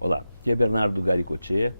Olá, aqui é Bernardo Garicotier,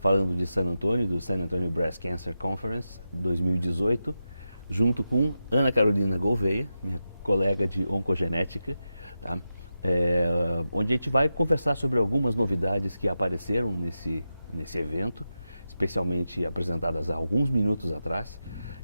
falando de San Antonio, do San Antonio Breast Cancer Conference 2018, junto com Ana Carolina Gouveia, minha colega de oncogenética, tá? Onde a gente vai conversar sobre algumas novidades que apareceram nesse evento, especialmente apresentadas há alguns minutos atrás,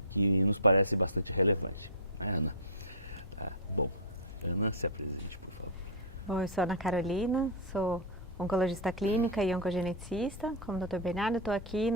que nos parece bastante relevante. Ana? Tá. Bom, Ana, se apresente, por favor. Bom, eu sou Ana Carolina, sou oncologista clínica e oncogeneticista, como o Dr. Bernardo. Estou aqui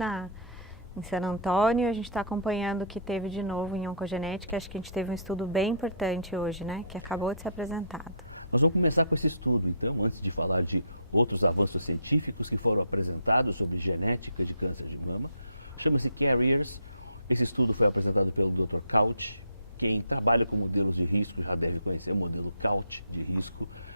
em San Antonio. A gente está acompanhando o que teve de novo em oncogenética. Acho que a gente teve um estudo bem importante hoje, né? Que acabou de ser apresentado. Nós vamos começar com esse estudo, então, antes de falar de outros avanços científicos que foram apresentados sobre genética de câncer de mama. Chama-se Carriers. Esse estudo foi apresentado pelo Dr. Couch. Quem trabalha com modelos de risco já deve conhecer o modelo Couch de risco.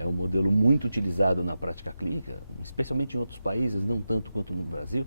É um modelo muito utilizado na prática clínica, especialmente em outros países, não tanto quanto no Brasil.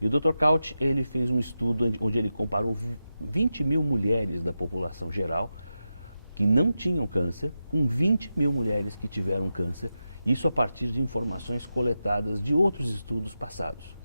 E o Dr. Couch, ele fez um estudo onde ele comparou 20 mil mulheres da população geral que não tinham câncer com 20 mil mulheres que tiveram câncer, isso a partir de informações coletadas de outros estudos passados.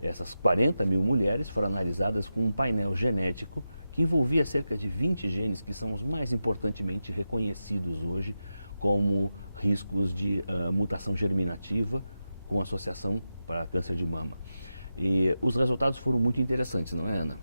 Essas 40 mil mulheres foram analisadas com um painel genético que envolvia cerca de 20 genes que são os mais importantemente reconhecidos hoje como riscos de mutação germinativa com associação para câncer de mama. E os resultados foram muito interessantes, não é, Ana?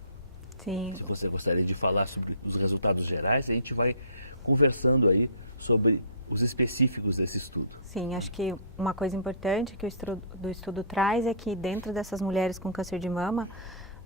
Sim. Se você gostaria de falar sobre os resultados gerais, a gente vai conversando aí sobre os específicos desse estudo. Sim, acho que uma coisa importante que o estudo traz é que dentro dessas mulheres com câncer de mama,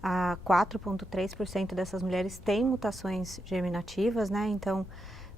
4,3% dessas mulheres têm mutações germinativas, né? Então,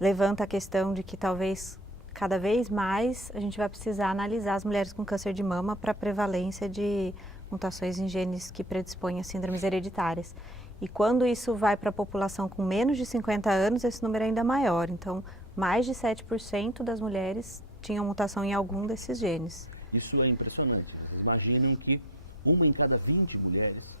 levanta a questão de que talvez cada vez mais a gente vai precisar analisar as mulheres com câncer de mama para prevalência de mutações em genes que predispõem a síndromes hereditárias. E quando isso vai para a população com menos de 50 anos, esse número é ainda maior. Então, mais de 7% das mulheres tinham mutação em algum desses genes. Isso é impressionante. Vocês imaginam que uma em cada 20 mulheres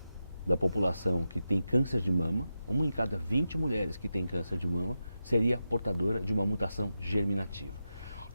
da população que tem câncer de mama, uma em cada 20 mulheres que tem câncer de mama seria portadora de uma mutação germinativa.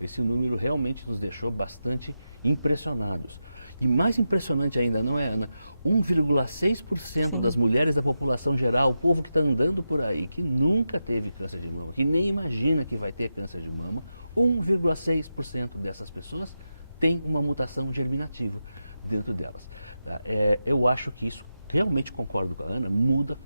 Esse número realmente nos deixou bastante impressionados. E mais impressionante ainda, não é, Ana? 1,6% das mulheres da população geral, o povo que está andando por aí, que nunca teve câncer de mama, que nem imagina que vai ter câncer de mama, 1,6% dessas pessoas tem uma mutação germinativa dentro delas. Tá? Eu acho que isso, realmente concordo com a Ana, muda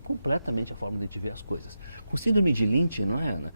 completamente a forma de a gente ver as coisas. Com síndrome de Lynch, não é, Ana?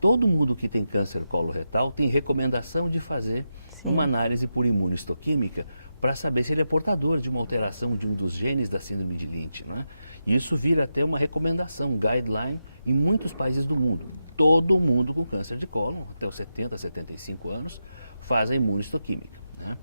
Todo mundo que tem câncer coloretal tem recomendação de fazer uma análise por imunohistoquímica para saber se ele é portador de uma alteração de um dos genes da síndrome de Lynch, não é? E isso vira até uma recomendação, um guideline em muitos países do mundo. Todo mundo com câncer de cólon, até os 70, 75 anos, faz a imunohistoquímica, né?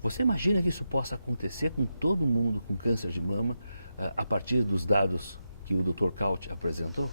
Você imagina que isso possa acontecer com todo mundo com câncer de mama a partir dos dados que o Dr. Couch apresentou?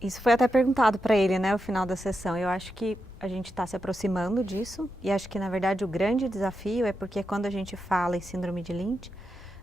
Isso foi até perguntado para ele, né, no final da sessão. Eu acho que a gente está se aproximando disso e acho que, na verdade, o grande desafio é porque quando a gente fala em síndrome de Lynch,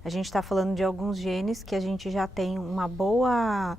a gente está falando de alguns genes que a gente já tem uma boa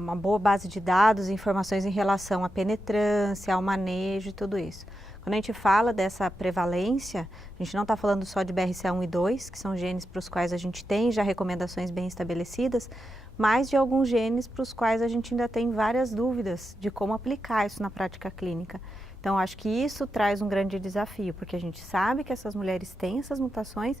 base de dados e informações em relação à penetrância, ao manejo e tudo isso. Quando a gente fala dessa prevalência, a gente não está falando só de BRCA1 e 2, que são genes para os quais a gente tem já recomendações bem estabelecidas, mas de alguns genes para os quais a gente ainda tem várias dúvidas de como aplicar isso na prática clínica. Então, acho que isso traz um grande desafio, porque a gente sabe que essas mulheres têm essas mutações,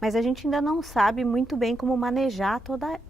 mas a gente ainda não sabe muito bem como manejar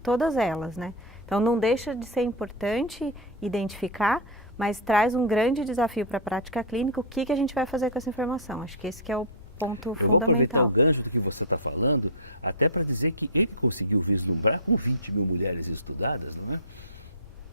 todas elas, né? Então, não deixa de ser importante identificar, mas traz um grande desafio para a prática clínica. O que a gente vai fazer com essa informação? Acho que esse que é o ponto fundamental. Eu vou aproveitar o gancho do que você está falando, até para dizer que ele conseguiu vislumbrar com 20 mil mulheres estudadas, não é?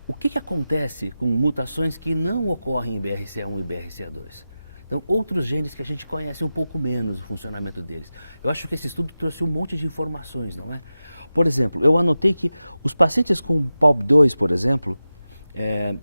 O que acontece com mutações que não ocorrem em BRCA1 e BRCA2? Então, outros genes que a gente conhece um pouco menos o funcionamento deles. Eu acho que esse estudo trouxe um monte de informações, não é? Por exemplo, eu anotei que os pacientes com PALB2, por exemplo,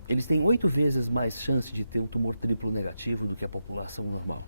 eles têm 8 vezes mais chance de ter um tumor triplo negativo do que a população normal.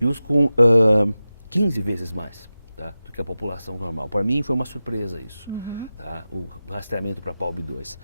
E os com 15 vezes mais, tá, do que a população normal. Para mim foi uma surpresa isso, tá, o rastreamento para PALB2.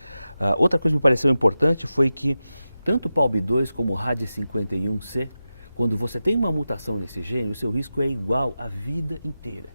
Outra coisa que me pareceu importante foi que tanto o PALB2 como o RAD51C, quando você tem uma mutação nesse gene, o seu risco é igual a vida inteira.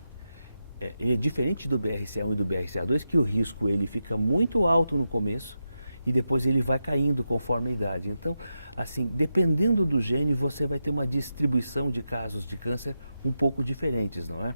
Ele é diferente do BRCA1 e do BRCA2, que o risco ele fica muito alto no começo e depois ele vai caindo conforme a idade. Então, assim, dependendo do gene, você vai ter uma distribuição de casos de câncer um pouco diferentes, não é?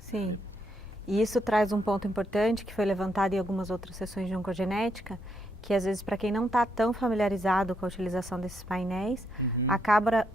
Sim. E isso traz um ponto importante que foi levantado em algumas outras sessões de oncogenética, que às vezes para quem não está tão familiarizado com a utilização desses painéis,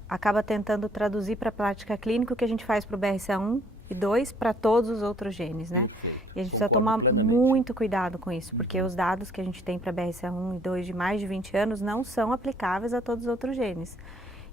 acaba tentando traduzir para a prática clínica o que a gente faz para o BRCA1 e 2 para todos os outros genes, né? Perfeito, e a gente concordo precisa tomar plenamente. muito cuidado com isso, porque os dados que a gente tem para BRCA1 e 2 de mais de 20 anos não são aplicáveis a todos os outros genes.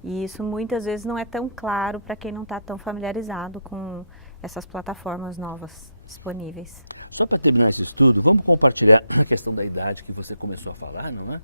E isso muitas vezes não é tão claro para quem não está tão familiarizado com essas plataformas novas disponíveis. Só para terminar esse estudo, vamos compartilhar a questão da idade que você começou a falar, não é?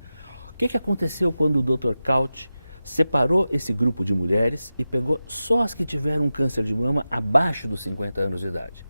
O que aconteceu quando o Dr. Couch separou esse grupo de mulheres e pegou só as que tiveram câncer de mama abaixo dos 50 anos de idade?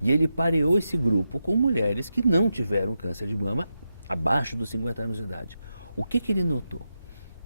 E ele pareou esse grupo com mulheres que não tiveram câncer de mama abaixo dos 50 anos de idade. O que ele notou?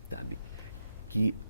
Sabe?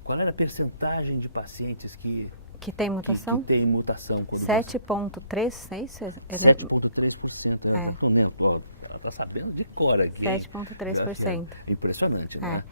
Qual era a percentagem de pacientes que tem mutação? Que tem mutação quando 7,3%, é isso? 7,3%, eu já estou lendo, ela está sabendo de cor aqui, hein? 7,3%. É impressionante, não é?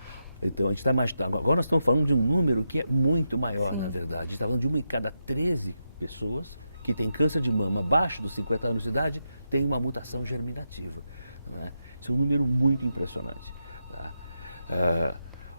Então, a gente está imaginando, agora nós estamos falando de um número que é muito maior, na verdade. A gente está falando de 1 em cada 13 pessoas que tem câncer de mama abaixo dos 50 anos de idade, tem uma mutação germinativa, não é? Isso é um número muito impressionante, tá?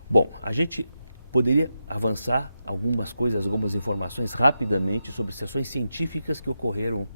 Bom, a gente poderia avançar algumas coisas, algumas informações rapidamente sobre sessões científicas que ocorreram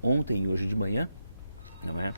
ontem e hoje de manhã, não é?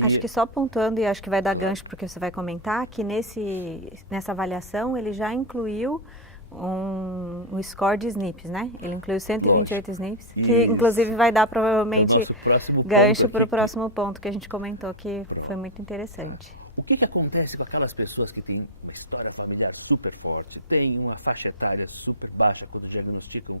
Acho que só pontuando, e acho que vai dar gancho porque você vai comentar, que nessa avaliação ele já incluiu um score de SNPs, né? Ele incluiu 128 SNPs, que inclusive vai dar provavelmente o nosso próximo gancho para o próximo ponto que a gente comentou, que foi muito interessante. O que acontece com aquelas pessoas que têm uma história familiar super forte, têm uma faixa etária super baixa quando diagnosticam o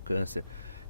câncer,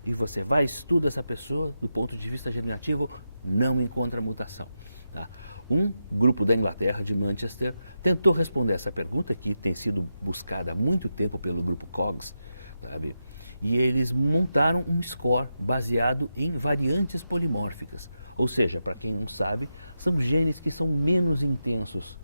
e você vai estuda essa pessoa do ponto de vista germinativo, não encontra mutação, tá? Um grupo da Inglaterra, de Manchester, tentou responder essa pergunta, que tem sido buscada há muito tempo pelo grupo COGS, sabe? E eles montaram um score baseado em variantes polimórficas. Ou seja, para quem não sabe, são genes que são menos intensos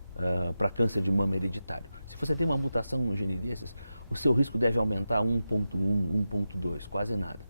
para câncer de mama hereditário. Se você tem uma mutação no gene desses, o seu risco deve aumentar 1,1, 1,2, quase nada.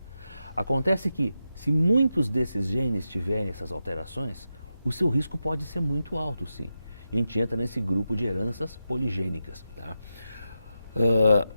Acontece que, se muitos desses genes tiverem essas alterações, o seu risco pode ser muito alto, sim. A gente entra nesse grupo de heranças poligênicas, tá?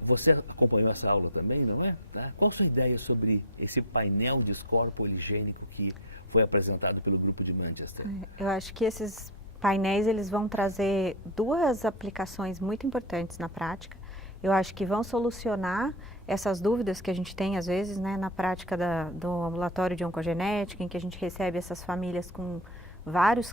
Você acompanhou essa aula também, não é? Tá? Qual a sua ideia sobre esse painel de score poligênico que foi apresentado pelo grupo de Manchester? Eu acho que esses painéis eles vão trazer duas aplicações muito importantes na prática. Eu acho que vão solucionar essas dúvidas que a gente tem às vezes, né, na prática do ambulatório de oncogenética, em que a gente recebe essas famílias com vários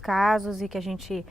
casos e que a gente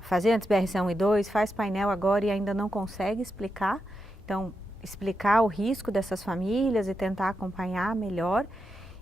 fazia antes BRCA1 e 2, faz painel agora e ainda não consegue explicar. Então, explicar o risco dessas famílias e tentar acompanhar melhor.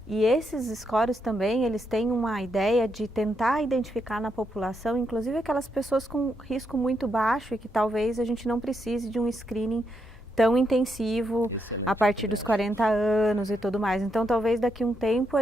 E esses scores também, eles têm uma ideia de tentar identificar na população, inclusive aquelas pessoas com risco muito baixo e que talvez a gente não precise de um screening tão intensivo a partir dos 40 anos e tudo mais. Então, talvez daqui a um tempo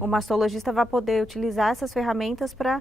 o mastologista vai poder utilizar essas ferramentas para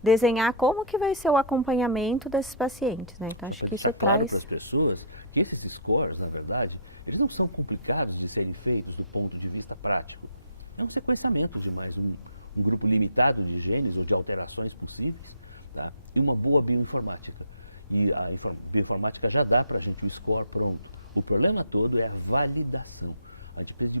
desenhar como que vai ser o acompanhamento desses pacientes, né? Então, só para deixar claro para as pessoas que esses scores, na verdade, eles não são complicados de serem feitos do ponto de vista prático. É um sequenciamento de mais um grupo limitado de genes ou de alterações possíveis, tá? E uma boa bioinformática. E a bioinformática já dá para a gente o score pronto. O problema todo é a validação. A gente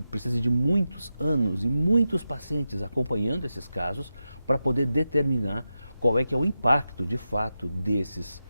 precisa de muitos anos e muitos pacientes acompanhando esses casos para poder determinar qual é que é o impacto de fato desses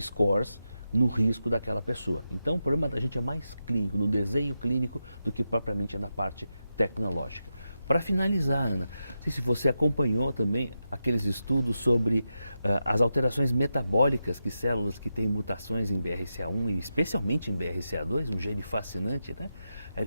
scores no risco daquela pessoa. Então, o problema da gente é mais clínico, no desenho clínico, do que propriamente na parte tecnológica. Para finalizar, Ana, não sei se você acompanhou também aqueles estudos sobre as alterações metabólicas que células que têm mutações em BRCA1 e especialmente em BRCA2, um gene fascinante, né?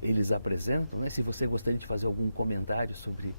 Eles apresentam, né? Se você gostaria de fazer algum comentário sobre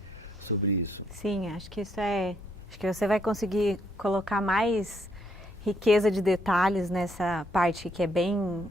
isso. Sim, acho que acho que você vai conseguir colocar mais riqueza de detalhes nessa parte que é bem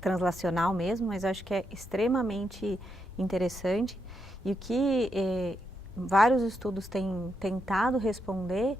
translacional mesmo, mas acho que é extremamente interessante. E o que vários estudos têm tentado responder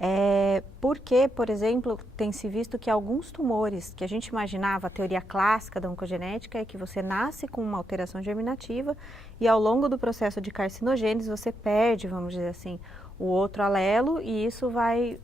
é porque, por exemplo, tem se visto que alguns tumores que a gente imaginava, a teoria clássica da oncogenética é que você nasce com uma alteração germinativa e ao longo do processo de carcinogênese você perde, vamos dizer assim, o outro alelo e isso vai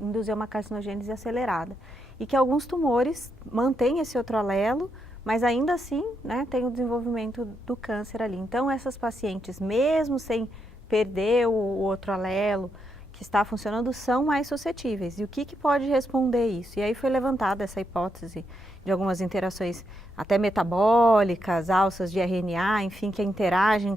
induzir uma carcinogênese acelerada. E que alguns tumores mantêm esse outro alelo, mas ainda assim, né, tem o desenvolvimento do câncer ali. Então, essas pacientes, mesmo sem perder o outro alelo que está funcionando, são mais suscetíveis. E o que pode responder isso? E aí foi levantada essa hipótese de algumas interações até metabólicas, alças de RNA, enfim, que interagem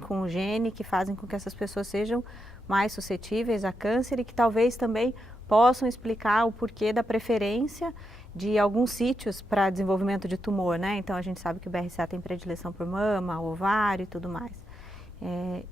com o gene, que fazem com que essas pessoas sejam mais suscetíveis a câncer e que talvez também possam explicar o porquê da preferência de alguns sítios para desenvolvimento de tumor, né? Então a gente sabe que o BRCA tem predileção por mama, ovário e tudo mais.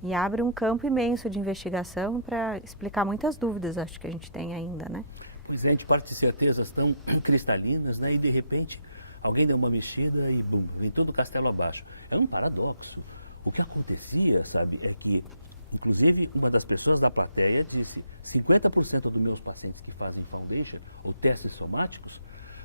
E abre um campo imenso de investigação para explicar muitas dúvidas, acho que a gente tem ainda, né? Pois é, a gente parte de certezas tão cristalinas, né? E de repente alguém deu uma mexida e bum, vem todo o castelo abaixo. É um paradoxo. O que acontecia, sabe, é que inclusive, uma das pessoas da plateia disse 50% dos meus pacientes que fazem foundation ou testes somáticos,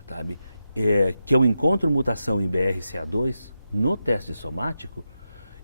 sabe, que eu encontro mutação em BRCA2 no teste somático,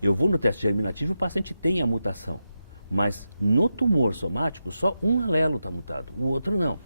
eu vou no teste germinativo e o paciente tem a mutação, mas no tumor somático só um alelo está mutado, o outro não.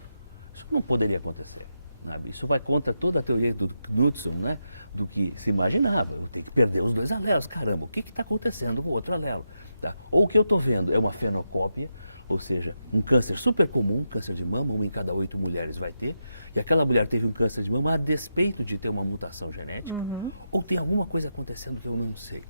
Isso não poderia acontecer. Sabe? Isso vai contra toda a teoria do Knudson, né? Do que se imaginava. Eu tenho que perder os dois alelos. Caramba, o que está acontecendo com o outro alelo? Tá? Ou o que eu estou vendo é uma fenocópia, ou seja, um câncer super comum, câncer de mama, 1 em cada 8 mulheres vai ter, e aquela mulher teve um câncer de mama a despeito de ter uma mutação genética, ou tem alguma coisa acontecendo que eu não sei.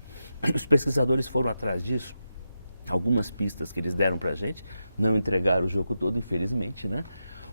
Os pesquisadores foram atrás disso, algumas pistas que eles deram para a gente, não entregaram o jogo todo, infelizmente, né?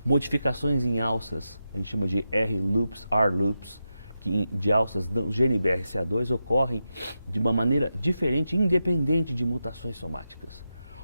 Modificações em alças, a gente chama de R-loops, R-loops, que de alças do gene BRCA2 ocorrem de uma maneira diferente, independente de mutações somáticas.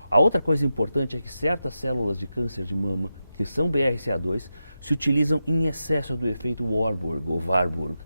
A outra coisa importante é que certas células de câncer de mama, que são BRCA2, se utilizam em excesso do efeito Warburg ou Warburg,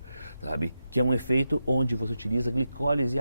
sabe? Que é um efeito onde você utiliza glicólise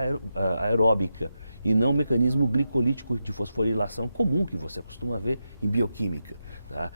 aeróbica e não o mecanismo glicolítico de fosforilação comum que você costuma ver em bioquímica. Tá?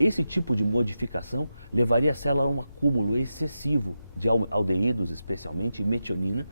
Esse tipo de modificação levaria a célula a um acúmulo excessivo de aldeídos, especialmente metionina,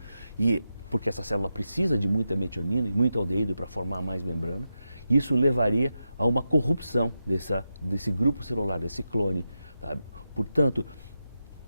porque essa célula precisa de muita metionina e muito aldeído para formar mais membrana. Isso levaria a uma corrupção desse grupo celular, desse clone. Sabe? Portanto,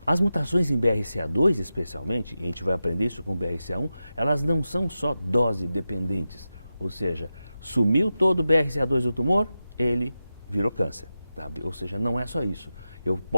as mutações em BRCA2 especialmente, e a gente vai aprender isso com BRCA1, elas não são só dose dependentes, ou seja, sumiu todo o BRCA2 do tumor, ele virou câncer, sabe? Ou seja, não é só isso.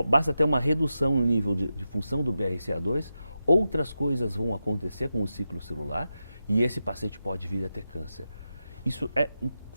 Basta ter uma redução no nível de função do BRCA2, outras coisas vão acontecer com o ciclo celular e esse paciente pode vir a ter câncer. Isso é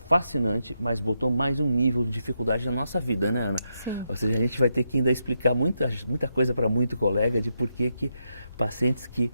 fascinante, mas botou mais um nível de dificuldade na nossa vida, né, Ana? Sim. Ou seja, a gente vai ter que ainda explicar muita coisa para muito colega de por que pacientes que,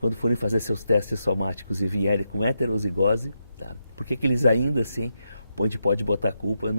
quando forem fazer seus testes somáticos e vierem com heterozigose, tá? Por que eles ainda assim, a gente pode botar a culpa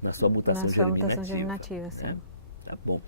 na sua mutação germinativa. Né? Tá bom.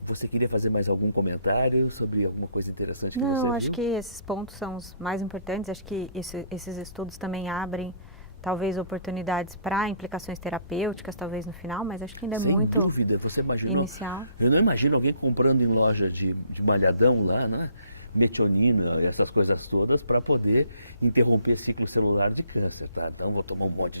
Você queria fazer mais algum comentário sobre alguma coisa interessante que você viu? Não, acho que esses pontos são os mais importantes. Acho que esses estudos também abrem talvez oportunidades para implicações terapêuticas, talvez no final, mas acho que ainda é sem muito dúvida, você imaginou? Inicial. Eu não imagino alguém comprando em loja de malhadão lá, né? Metionina, essas coisas todas, para poder interromper ciclo celular de câncer, tá? Então vou tomar um monte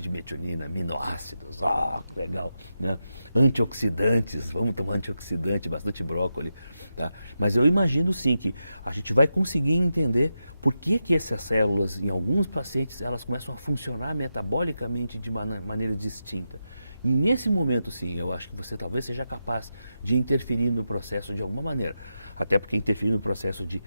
de metionina, aminoácidos, que legal, né? Antioxidantes, vamos tomar antioxidante, bastante brócolis, tá? Mas eu imagino sim que a gente vai conseguir entender por que essas células, em alguns pacientes, elas começam a funcionar metabolicamente de maneira distinta. E nesse momento, sim, eu acho que você talvez seja capaz de interferir no processo de alguma maneira. Até porque interferir no processo de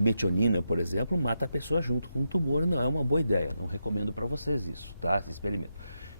metionina, por exemplo, mata a pessoa junto com o tumor, não é uma boa ideia. Não recomendo para vocês isso, tá? Esse experimento.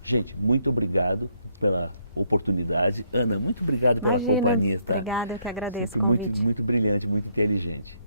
Gente, muito obrigado pela oportunidade. Ana, muito obrigado pela companhia, tá? Obrigada, eu que agradeço Sempre o convite. muito brilhante, muito inteligente.